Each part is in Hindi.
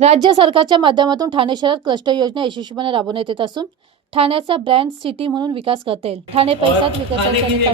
राज्य सरकारच्या माध्यमातून ठाणे शहरात क्लस्टर योजना यशस्वीपणे राबवण्यात येत असून ठाण्याचा ब्रँड सिटी म्हणून विकास करता येईल। ठाणे पैसात विकासाची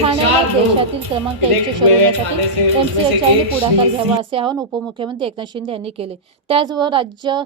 ठाण्याला देशातील क्रमांक 1 शहर होण्यासाठी एमसीएचआयने पुढाकार घ्यावा असे आवाहन उपमुख्यमंत्री एकनाथ शिंदे यांनी केले। त्याचबरोबर राज्य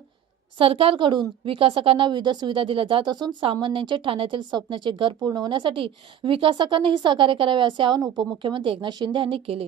सरकारकडून विकासकांना विविध सुविधा दिल्या जात असून सामान्यांचे ठाण्यातील स्वप्नाचे घर पूर्ण होण्यासाठी विकासकांनीही सहकार्य करावे असे आवाहन उपमुख्यमंत्री एकनाथ शिंदे यांनी केले।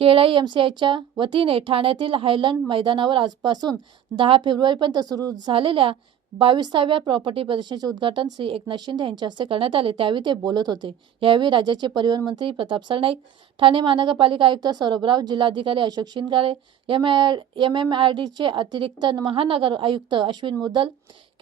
केळाई एमसीआयच्या वतीने ठाण्यातील हायलँड मैदानावर आजपासून 10 फेब्रुवारीपर्यंत सुरू झालेल्या 22व्या प्रॉपर्टी प्रदर्शनाचे उद्घाटन श्री एकनाथ शिंदे यांच्या हस्ते करण्यात आले। त्यावेळी ते बोलत होते। यावेळी राज्याचे परिवहन मंत्री प्रताप सरनाईक, ठाणे महानगरपालिका आयुक्त सौरभ राव, जिल्हाधिकारी अशोक शिंगारे, एमएमआरडीचे अतिरिक्त महानगर आयुक्त अश्विन मुदल,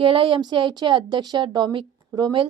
केळाई एमसीआयचे अध्यक्ष डॉमिक रोमेल,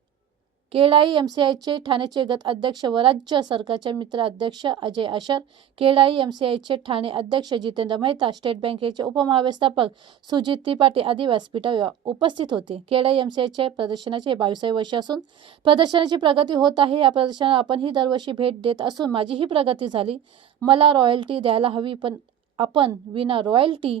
केळाई एमसीआयचे ठाणेचे गट अध्यक्ष व राज्य सरकारचे मित्र अध्यक्ष अजय आशर, केळाई एमसीआयचे ठाणे अध्यक्ष जितेंद्र मेहता, स्टेट बँकेचे उपमहाव्यवस्थापक सुजित त्रिपाठी आदी व्यासपीठावर उपस्थित होते। केळाई एमसीआयच्या प्रदर्शनाचे 22वे वर्ष असून प्रदर्शनाची प्रगती होत आहे। या प्रदर्शनाला आपणही दरवर्षी भेट देत असून माझीही प्रगती झाली। मला रॉयल्टी द्यायला हवी, पण आपण विना रॉयल्टी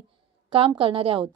काम करणारे आहोत,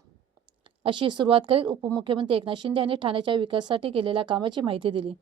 अशी सुरुवात करीत उपमुख्यमंत्री एकनाथ शिंदे यांनी ठाण्याच्या विकासासाठी केलेल्या कामाची माहिती दिली।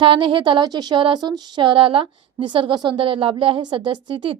ठाणे हे तलावाचे शहर असून शहराला निसर्ग सौंदर्य लाभले आहे। सध्या स्थितीत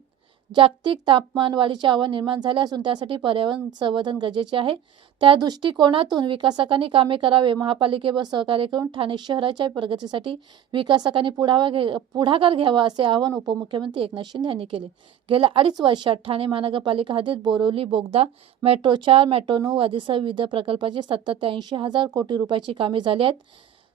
जागतिक तापमानवाढीचे आव्हान निर्माण झाले असून त्यासाठी पर्यावरण संवर्धन गरजेचे आहे। त्या दृष्टिकोनातून विकासकांनी कामे करावे। महापालिकेवर सहकार्य करून ठाणे शहराच्या प्रगतीसाठी विकासकांनी पुढाकार घ्यावा असे आवाहन उपमुख्यमंत्री एकनाथ शिंदे यांनी केले। गेल्या 2.5 वर्षात ठाणे महानगरपालिका हद्दीत बोरिवली बोगदा, मेट्रो 4, मेट्रो 9 आदीसह विविध प्रकल्पाची 70 ते 80,000 कोटी रुपयाची कामे झाली आहेत।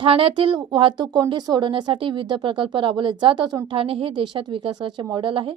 ठाण्यातील वाहतूक कोंडी सोडवण्यासाठी विविध प्रकल्प राबवले जात असून ठाणे हे देशात विकासाचे मॉडेल आहे।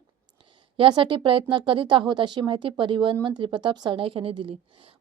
यासाठी प्रयत्न करीत आहोत, अशी माहिती परिवहन मंत्री प्रताप सरनाईक यांनी दिली।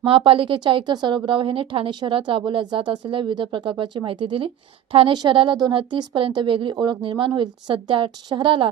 महापालिकेचे आयुक्त सौरभ राव यांनी ठाणे शहरात राबवल्या जात असलेल्या विविध प्रकल्पाची माहिती दिली। ठाणे शहराला 2030 पर्यंत वेगळी ओळख निर्माण होईल। सध्या शहराला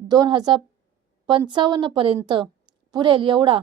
2055 पर्यंत पुरेल एवढा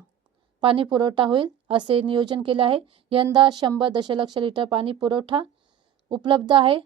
पाणी पुरवठा होईल असे नियोजन केले आहे। यंदा 100 दशलक्ष लिटर पाणी पुरवठा उपलब्ध आहे।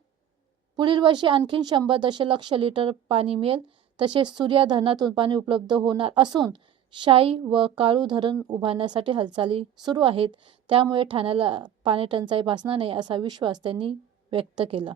पुढील वर्षी आणखी 100 दशलक्ष लिटर पाणी मिळेल। तसेच सूर्या धरणातून पाणी उपलब्ध होणार असून शाई व काळू धरण उभारण्यासाठी हालचाली सुरू आहेत। त्यामुळे ठाण्याला पाणी टंचाई भासणार नाही असा विश्वास त्यांनी व्यक्त केला।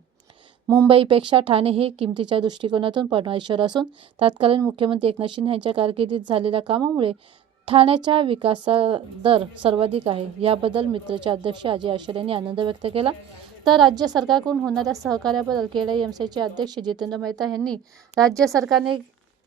मुंबईपेक्षा ठाणे हे किमतीच्या दृष्टिकोनातून परवडणारे शहर असून तत्कालीन मुख्यमंत्री एकनाथ शिंदे यांच्या कारकिर्दीत झालेल्या कामामुळे ठाण्याचा विकासदर सर्वाधिक आहे। याबद्दल मित्रचे अध्यक्ष अजय आशर यांनी आनंद व्यक्त केला। तर राज्य सरकारकडून होणाऱ्या सहकार्याबद्दल केळाई एमसीआयचे अध्यक्ष जितेंद्र मेहता यांनी राज्य सरकारने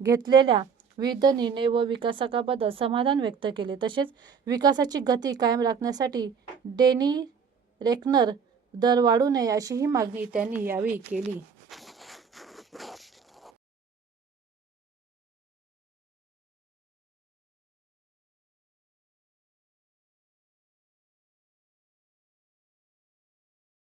घेतलेल्या विविध निर्णय व विकासाबद्दल समाधान व्यक्त केले। तसेच विकासाची गती कायम राखण्यासाठी डेनी रेकनर दर वाढू नये अशीही मागणी त्यांनी यावेळी केली।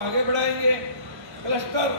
आगे बढ़ाएंगे। क्लस्टर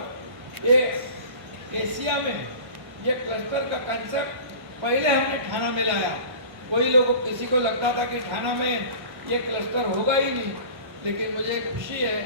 ये एशिया में ये क्लस्टर का कंसेप्ट पहले हमने ठाणा में लाया। किसी को लगता था कि ठाणा में ये क्लस्टर होगा ही नहीं, लेकिन मुझे खुशी है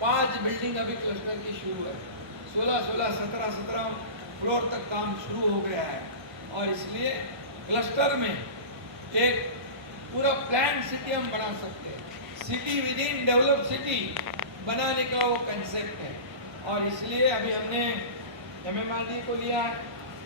5 बिल्डिंग अभी क्लस्टर की शुरू है। 17 फ्लोर तक काम शुरू हो गया है और इसलिए क्लस्टर में एक पूरा प्लान सिटी हम बना सकते हैं। City with in develop city बनाने का वो कंसेप्ट है और इसलिए अभी हमने एमएमआरडी को लिया है,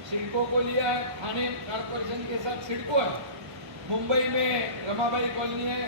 सिडको को लिया है, ठाणे कॉर्पोरेशन के साथ सिडको है, मुंबई में रमाबाई कॉलोनी है,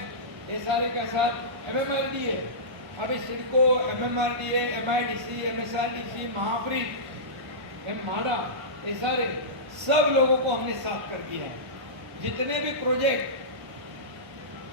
ये सारे का साथ एमएमआरडी है। अभी सिडको, एमएमआरडी है, एमआईडीसी, एमएसआरडीसी, महाब्रिज, माडा, ये सारे सब लोगों को हमने साथ कर दिया है। जितने भी प्रोजेक्ट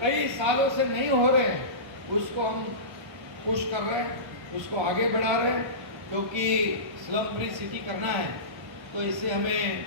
कई सालों से नहीं हो रहे हैं उसको हम पुश कर रहे हैं, उसको आगे बढ़ा रहे हैं, क्योंकि स्लम फ्री सिटी करना है तो इससे हमें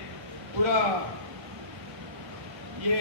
पूरा ये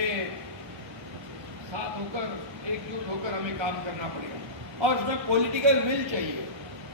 साथ होकर एकजुट होकर हमें काम करना पड़ेगा और उसमें पॉलिटिकल विल चाहिए।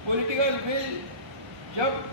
पॉलिटिकल विल जब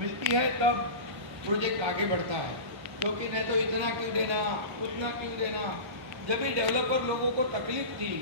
मिलती है तब प्रोजेक्ट आगे बढ़ता है, क्योंकि नहीं तो इतना क्यों देना, उतना क्यों देना। जब भी डेवलपर लोगों को तकलीफ थी,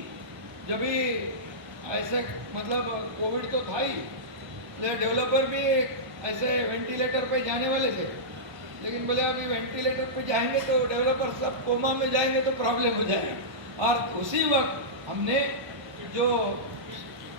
जब भी ऐसे मतलब कोविड तो था ही, डेवलपर भी ऐसे वेंटिलेटर पे जाने वाले थे, लेकिन बोले अभी वेंटिलेटर पे जाएंगे तो डेवलपर सब कोमा में जाएंगे तो प्रॉब्लम हो जाएगा। और उसी वक्त हमने जो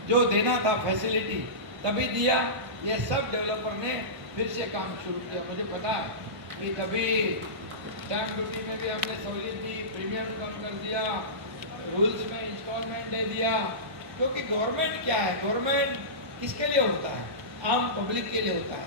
जो देना था फैसिलिटी तभी दिया। ये सब डेवलपर ने फिर से काम शुरू किया। मुझे पता है कि तभी स्टैम्प ड्यूटी में भी हमने सहूलियत दी, प्रीमियम कम कर दिया, रूल्स में इंस्टॉलमेंट दे दिया। क्योंकि गवर्नमेंट क्या है, गवर्नमेंट किसके लिए होता है? आम पब्लिक के लिए होता है।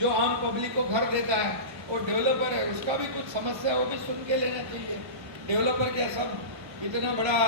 जो आम पब्लिक को घर देता है वो डेवलपर है, उसका भी कुछ समस्या है वो भी सुन के लेना चाहिए। डेवलपर क्या सब इतना बड़ा,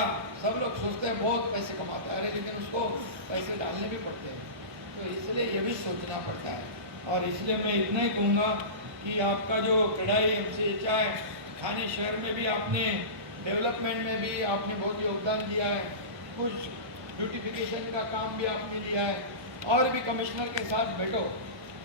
सब लोग सोचते हैं बहुत पैसे कमाता है, लेकिन उसको पैसे डालने भी पड़ते हैं, तो इसलिए ये भी सोचना पड़ता है। और इसलिए मैं इतना ही कहूँगा कि आपका जो क्रेडाई MCHI थाने शहर में भी आपने डेवलपमेंट में भी आपने बहुत योगदान दिया है, कुछ ब्यूटिफिकेशन का काम भी आपने दिया है। और भी कमिश्नर के साथ बैठो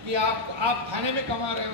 कि आप थाने में कमा रहे हो,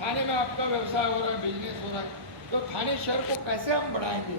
थाने में आपका व्यवसाय हो रहा है, बिजनेस हो रहा है, तो थाने शहर को कैसे हम बढ़ाएंगे,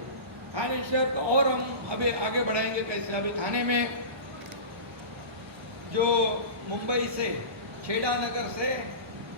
थाने शहर को और हम अभी आगे बढ़ाएंगे कैसे? अभी थाने में जो मुंबई से छेड़ा नगर से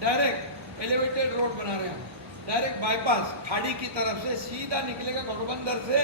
डायरेक्ट एलिवेटेड रोड बना रहे हैं, डायरेक्ट बाईपास खाड़ी की तरफ से सीधा निकलेगा घोड़बंदर से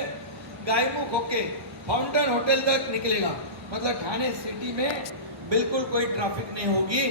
गायमुख होके फाउंटेन होटल तक निकलेगा। मतलब थाने सिटी में बिल्कुल कोई ट्रैफिक नहीं होगी,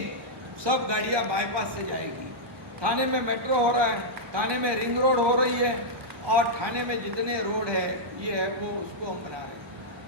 सब गाड़ियां बाईपास से जाएगी। थाने में मेट्रो हो रहा है, थाने में रिंग रोड हो रही है, और थाने में जितने रोड है ये है वो उसको हम बना रहे हैं।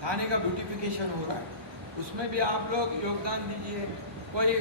थाने का ब्यूटिफिकेशन हो रहा है, उसमें भी आप लोग योगदान दीजिए। कोई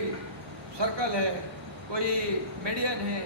सर्कल है, कोई मेडियन है,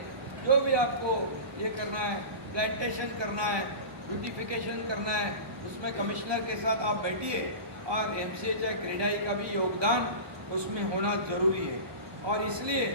जो भी आपको ये करना है, प्लांटेशन करना है, ब्यूटिफिकेशन करना है, उसमें कमिश्नर के साथ आप बैठिए। और MCHI क्रेडाई का भी योगदान उसमें होना ज़रूरी है। और इसलिए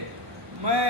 मैं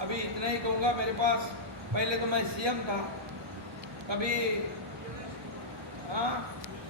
अभी इतना ही कहूँगा, मेरे पास पहले तो मैं CM था, कभी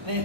नहीं,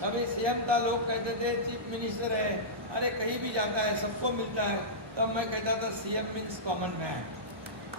कभी CM था, लोग कहते थे चीफ मिनिस्टर है, अरे कहीं भी जाता है सबको मिलता है, तब मैं कहता था CM मीन्स कॉमन मैन।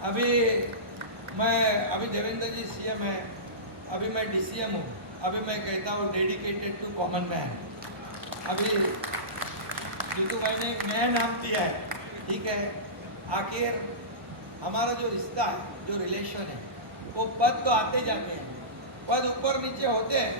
अभी देवेंद्र जी CM है, अभी मैं DCM हूँ, अभी मैं कहता हूँ डेडिकेटेड टू कॉमन मैन। अभी जीतू भाई ने एक नया नाम दिया है, ठीक है। आखिर हमारा जो रिश्ता है, जो रिलेशन है, वो पद तो आते जाते हैं, पद ऊपर नीचे होते हैं,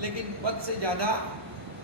लेकिन पद से ज़्यादा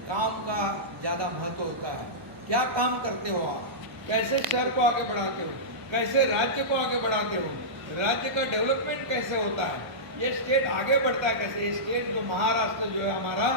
काम का ज़्यादा महत्व होता है। क्या काम करते हो आप, कैसे शहर को आगे बढ़ाते हो, कैसे राज्य को आगे बढ़ाते हो, राज्य का डेवलपमेंट कैसे होता है, ये स्टेट आगे बढ़ता है कैसे। ये स्टेट जो महाराष्ट्र जो है हमारा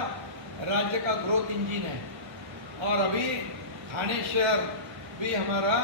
राज्य का ग्रोथ इंजिन है। और अभी थाने शहर भी हमारा,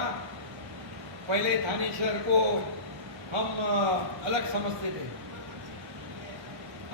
पहले थाने शहर को हम अलग समझते थे,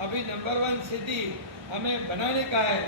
अभी नंबर 1 सिटी हमें बनाने का है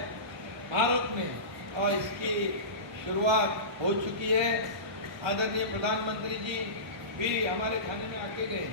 भारत में, और इसकी शुरुआत हो चुकी है। आदरणीय प्रधानमंत्री जी भी हमारे थाने में आके गए,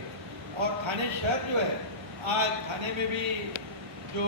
और थाने शहर जो है, आज थाने में भी जो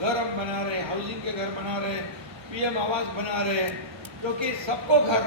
घर हम बना रहे हैं, हाउसिंग के घर बना रहे हैं, PM आवास बना रहे हैं, क्योंकि सबको घर,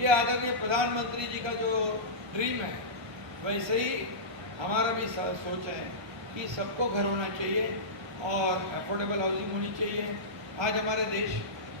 ये आदरणीय प्रधानमंत्री जी का जो ड्रीम है, वैसे ही हमारा भी सोच है कि सबको घर होना चाहिए और अफोर्डेबल हाउसिंग होनी चाहिए। आज हमारे देश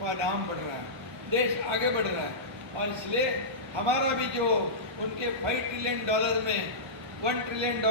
का नाम बढ़ रहा है, देश आगे बढ़ रहा है, और इसलिए हमारा भी जो उनके $5 ट्रिलियन में $1 ट्रिलियन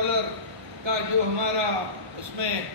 का जो हमारा उसमें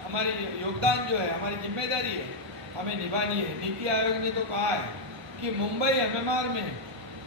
हमारी योगदान जो है, हमारी जिम्मेदारी है, हमें निभानी है। नीति आयोग ने तो कहा है कि मुंबई MMR में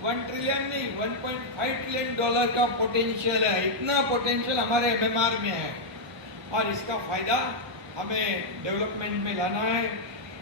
$1 ट्रिलियन नहीं, $1.5 ट्रिलियन का पोटेंशियल है। इतना पोटेंशियल हमारे MMR में है, और इसका फ़ायदा हमें डेवलपमेंट में लाना है।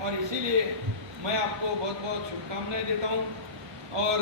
और इसीलिए मैं आपको बहुत बहुत शुभकामनाएं देता हूँ। और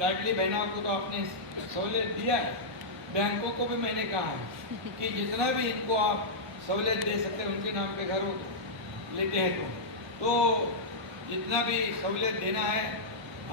लाडली बहनों को तो आपने सहूलियत दिया है, बैंकों को भी मैंने कहा है कि जितना भी इनको आप सहूलियत दे सकते हैं, उनके नाम पे घर हो लेते हैं तो जितना भी सहूलियत देना है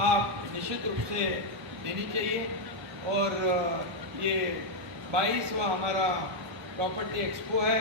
आप निश्चित रूप से देनी चाहिए। और ये 22वां हमारा प्रॉपर्टी एक्सपो है,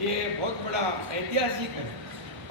ये बहुत बड़ा ऐतिहासिक है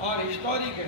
और हिस्टोरिक है।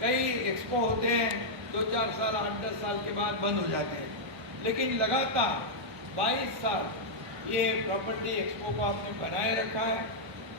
कई एक्सपो होते हैं 2-4 साल, 8-10 साल के बाद बंद हो जाते हैं, लेकिन लगातार 22 साल ये प्रॉपर्टी एक्सपो को आपने बनाए रखा है,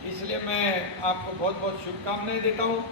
इसलिए मैं आपको बहुत बहुत शुभकामनाएं देता हूँ।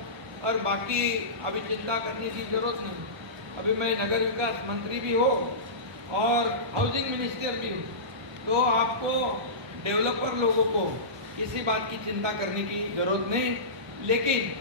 और बाकी अभी चिंता करने की ज़रूरत नहीं, अभी मैं नगर विकास मंत्री भी हो और हाउसिंग मिनिस्टर भी हूँ, तो आपको डेवलपर लोगों को किसी बात की चिंता करने की ज़रूरत नहीं। लेकिन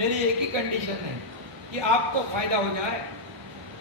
मेरी एक ही कंडीशन है कि आपको फ़ायदा हो जाए।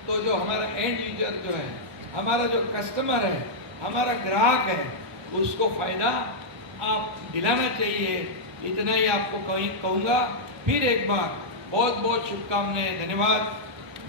तो जो हमारा एंड यूजर जो है, हमारा जो कस्टमर है, हमारा ग्राहक है, उसको फ़ायदा आप दिलाना चाहिए। इतना ही आपको कहूँगा। फिर एक बार बहुत बहुत शुभकामनाएं, धन्यवाद।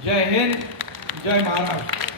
जय हिंद, जय महाराष्ट्र।